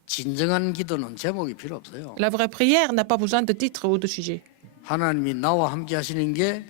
진정한 기도는 제목이 필요 없어요. La vraie prière n'a pas besoin de titre ou de sujet. 하나님이 나와 함께 하시는 게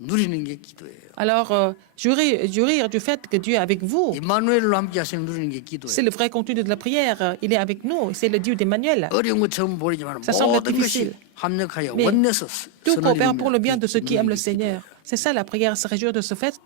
누리는 게 기도예요. Alors, jouir du fait que Dieu est avec vous, 임마누엘로 함께 하시는 누리는 게 기도예요. c'est le vrai contenu de la prière. Il est avec nous. C'est le Dieu d'Emmanuel. 어려운 것처럼 보이지만 Ça semble 모든 difficile. 것이 합력하여 Mais 원내서 tout 선을 coopère pour le bien 이루며 de ceux qui aiment le 누리는 게 Seigneur. 기도예요. C'est ça la prière. Se réjouir de ce fait,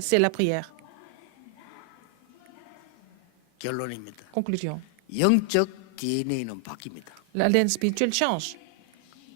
c'est la prière. 결론입니다. Conclusion. 영적 DNA는 바뀝니다. L'ADN spirituel change.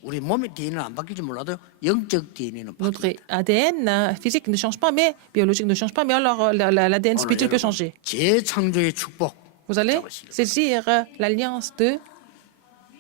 우리 몸의 DNA는 안 바뀔지 몰라도 영적 DNA는 Notre 바뀝니다. ADN physique ne change pas, mais biologique ne change pas, mais alors l'ADN spirituel peut changer. 재창조의 축복 Vous allez 잡으시길 saisir l'alliance de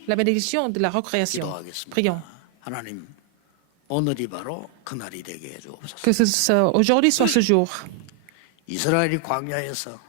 la bénédiction de la recréation. 기도하겠습니다. Prions. 하나님 오늘이 바로 그날이 되게 해주옵소서. Que aujourd'hui soit ce jour. 이스라엘이 광야에서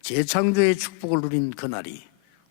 재창조의 축복을 누린 그날이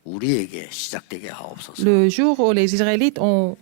우리에게 시작되게 하옵소서. Le jour où les Israélites ont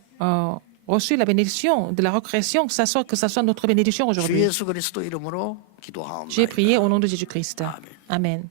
reçu la bénédiction de la recréation, que ça soit notre bénédiction 주 aujourd'hui. 예수 그리스도 이름으로 J'ai 기도하옵나이다. prié au nom de Jésus-Christ. Amen. Amen.